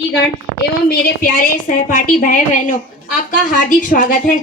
गण एवं मेरे प्यारे सहपाठी भाई बहनों, आपका हार्दिक स्वागत है।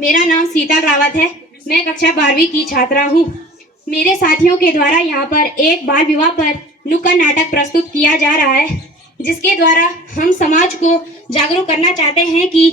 मेरा नाम सीता रावत है। मैं कक्षा 12वीं की छात्रा हूँ। मेरे साथियों के द्वारा यहाँ पर एक बाल विवाह पर नुक्कड़ नाटक प्रस्तुत किया जा रहा है, जिसके द्वारा हम समाज को जागरूक करना चाहते हैं कि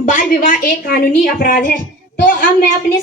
बाल विवाह एक कानूनी अपराध है। तो अब मैं अपने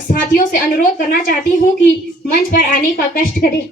साथियों से अनुरोध करना चाहती हूँ कि मंच पर आने का कष्ट करें।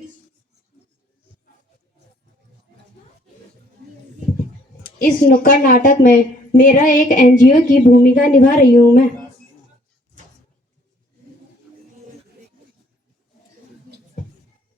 इस नुक्कड़ नाटक में मेरा एक एनजीओ की भूमिका निभा रही हूँ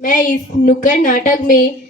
मैं इस नुक्कड़ नाटक में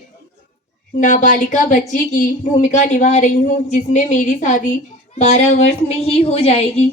नाबालिका बच्ची की भूमिका निभा रही हूँ, जिसमें मेरी शादी 12 वर्ष में ही हो जाएगी।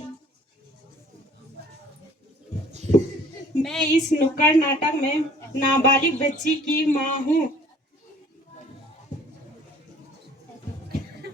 मैं इस नुक्कड़ नाटक में नाबालिग बच्ची की माँ हूँ।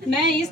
मैं इस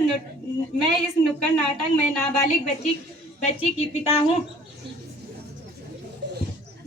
नुक्कड़ नाटक में नाबालिग बच्ची की पिता हूँ।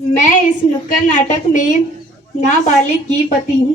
मैं इस नुक्कड़ नाटक में नाबालिग की पति हूँ।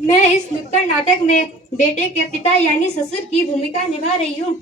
मैं इस नुक्कड़ नाटक में बेटे के पिता यानी ससुर की भूमिका निभा रही हूँ।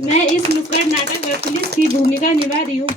मैं इस नुक्कड़ नाटक में पुलिस की भूमिका निभा रही हूँ।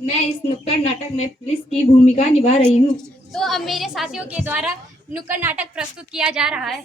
मैं इस नुक्कड़ नाटक में पुलिस की भूमिका निभा रही हूँ। तो अब मेरे साथियों के द्वारा नुक्कड़ नाटक प्रस्तुत किया जा रहा है।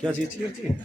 क्या चीज चाहिए?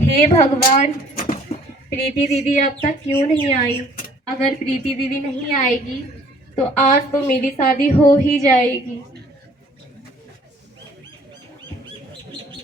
हे भगवान, प्रीति दीदी अब तक क्यों नहीं आई? अगर प्रीति दीदी नहीं आएगी तो आज तो मेरी शादी हो ही जाएगी।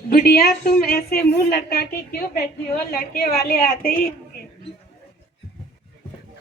गुड़िया, तुम ऐसे मुंह लटका के क्यों बैठी हो? लड़के वाले आते ही होंगे।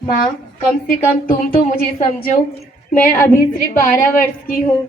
माँ, कम से कम तुम तो मुझे समझो। मैं अभी सिर्फ 12 वर्ष की हूँ।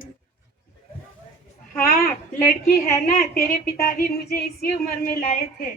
हाँ, लड़की है ना। तेरे पिता भी मुझे इसी उम्र में लाए थे।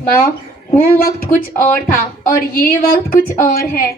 माँ, वो वक्त कुछ और था और ये वक्त कुछ और है।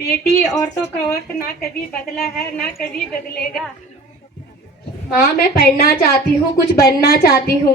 बेटी, औरतों का वक्त ना कभी बदला है ना कभी बदलेगा। माँ, मैं पढ़ना चाहती हूँ, कुछ बनना चाहती हूँ।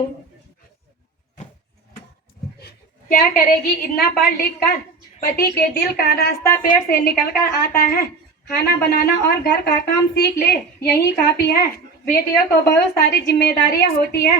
क्या करेगी इतना पढ़ लिख कर? पति के दिल का रास्ता पेट से निकल कर आता है। खाना बनाना और घर का काम सीख ले, यही काफी है। बेटियों को बहुत सारी जिम्मेदारियां होती है।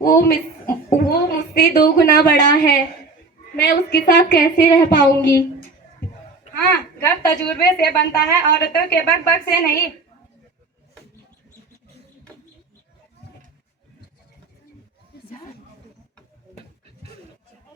वो मुझसे 2 गुना बड़ा है। मैं उसके साथ कैसे रह पाऊंगी? हाँ, घर तजुर्बे से बनता है, औरतों के बक बक से नहीं।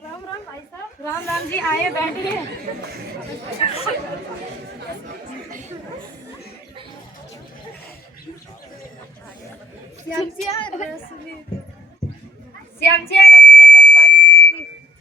राम राम भाई साहब। राम राम जी, आए बैठिए।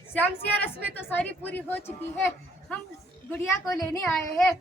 श्यामसिया रस्में तो सारी पूरी हो चुकी है। हम गुड़िया को लेने आए हैं।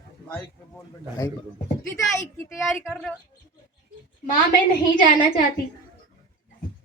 विदाई की तैयारी कर लो। माँ, मैं नहीं जाना चाहती।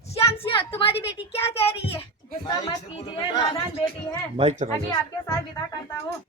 श्यामसिया, तुम्हारी बेटी क्या कह रही है? गुस्सा मत कीजिए, नादान बेटी है। अभी आपके साथ विदा करता हूँ।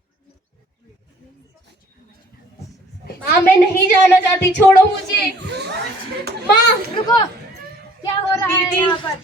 माँ, मैं नहीं जाना चाहती, छोड़ो मुझे। माँ, रुको, क्या हो रहा है यहाँ पर?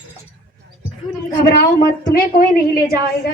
तुम घबराओ मत, तुम्हें कोई नहीं ले जाएगा।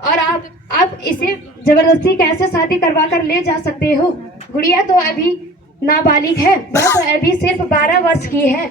और आप इसे जबरदस्ती कैसे शादी करवा कर ले जा सकते हो? गुड़िया तो अभी नाबालिग है, वह तो अभी सिर्फ 12 वर्ष की है।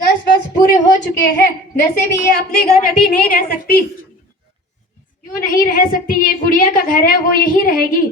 10 वर्ष पूरे हो चुके हैं। वैसे भी ये अपने घर अभी नहीं रह सकती। क्यों नहीं रह सकती? ये गुड़िया का घर है, वो यही रहेगी।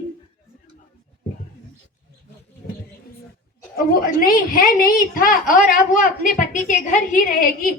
वो नहीं था, और अब वो अपने पति के घर ही रहेगी।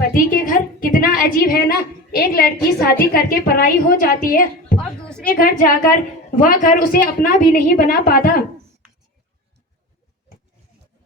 पति के घर कितना अजीब है ना। एक लड़की शादी करके पराई हो जाती है और दूसरे घर जाकर वह घर उसे अपना भी नहीं बना पाता।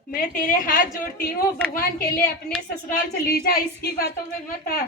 मैं तेरे हाथ जोड़ती हूँ, भगवान के लिए अपने ससुराल चली जा, इसकी बातों में मत आ।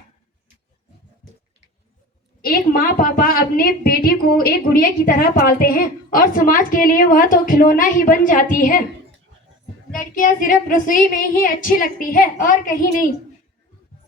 एक माँ पापा अपने बेटी को एक गुड़िया की तरह पालते हैं और समाज के लिए वह तो खिलौना ही बन जाती है। लड़कियां सिर्फ रसोई में ही अच्छी लगती है और कहीं नहीं।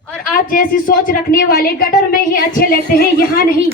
और आप जैसी सोच रखने वाले गटर में ही अच्छे लगते हैं, यहाँ नहीं।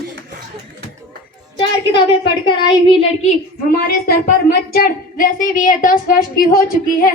4 किताबें पढ़कर आई हुई लड़की हमारे सर पर मत चढ़, वैसे भी यह 10 वर्ष की हो चुकी है।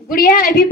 गुड़िया अभी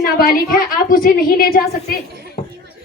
नाबालिग है, आप उसे नहीं ले जा सकते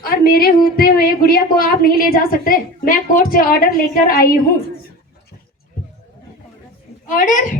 और मेरे होते हुए गुड़िया को आप नहीं ले जा सकते। मैं कोर्ट से ऑर्डर लेकर आई हूँ। ऑर्डर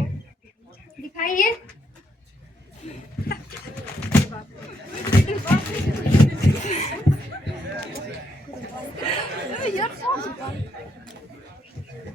दिखाइए।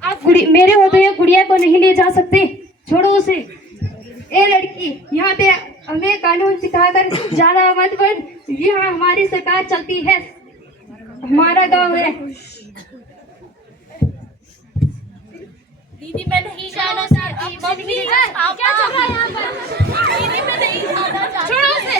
आप मेरे होते हुए गुड़िया को नहीं ले जा सकते, छोड़ो उसे। ए लड़की, यहाँ पे हमें कानून सिखाकर जाना मत बन, यहाँ हमारी सरकार चलती है, हमारा गांव है। दीदी मैं नहीं जाना चाहती। मम्मी क्या चल रहा है यहाँ पर? दीदी मैं नहीं जाना चाहती। छोड़ो उसे।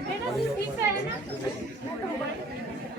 बेटा तू ठीक से है ना?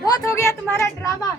बहुत हो गया तुम्हारा ड्रामा।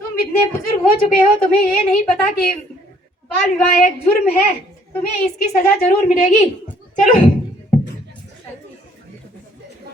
तुम इतने बुजुर्ग हो चुके हो, तुम्हें ये नहीं पता कि बाल विवाह एक जुर्म है, तुम्हें इसकी सजा जरूर मिलेगी। चलो।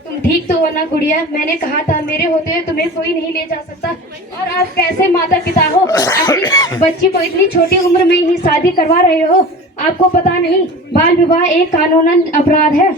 तुम ठीक तो हो ना गुड़िया? मैंने कहा था मेरे होते हुए तुम्हें कोई नहीं ले जा सकता। और आप कैसे माता पिता हो, अपनी बच्ची को इतनी छोटी उम्र में ही शादी करवा रहे हो? आपको पता नहीं, बाल विवाह एक कानूनन अपराध है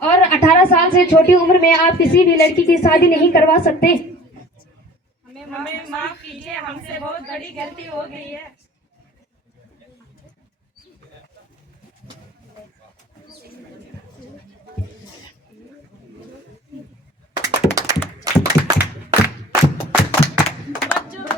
और 18 साल से छोटी उम्र में आप किसी भी लड़की की शादी नहीं करवा सकते। हमें माफ कीजिए, हमसे बहुत बड़ी गलती हो गई है।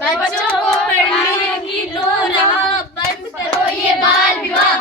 बच्चों को पढ़ने की लो रहा, बंद करो ये बाल विवाह।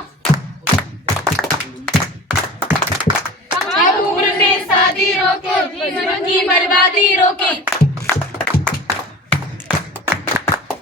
कम उम्र में शादी रोके, जीवन की बर्बादी रोके।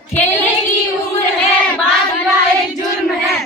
खेलने की उम्र है, बाल विवाह एक जुर्म है।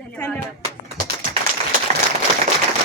धन्यवाद।